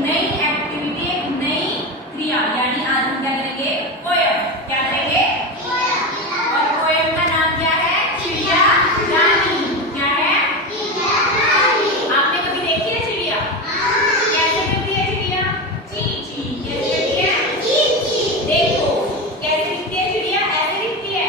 नई एक्टिविटी, एक नई क्रिया, यानी आज हम क्या करेंगे? पोयम। क्या करेंगे? और पोयम का नाम क्या है? चिड़िया रानी। क्या है? आपने कभी देखी है चिड़िया? कैसे करती है चिड़िया? ची ची। कैसे करती है? देखो कैसे दिखती है चिड़िया? ऐसे दिखती है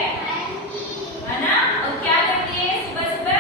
ना? और क्या करती है सुबह सुबह?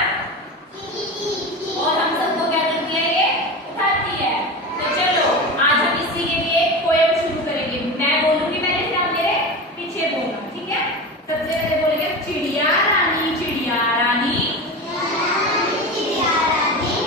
और हम सबको क्या करती है? ये उठाती है। तो चलो आज हम इसी के लिए एक पोएम शुरू करेंगे। मैं बोलूंगी पहले, फिर आप मेरे पीछे बोलना, ठीक है? सबसे पहले बोलेंगे चिड़िया रानी, चिड़िया रानी,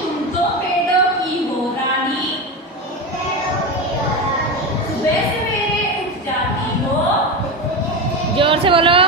तुम तो पेड़ों की हो रानी, सुबह सवेरे उठ जाती हो। जोर से बोलो।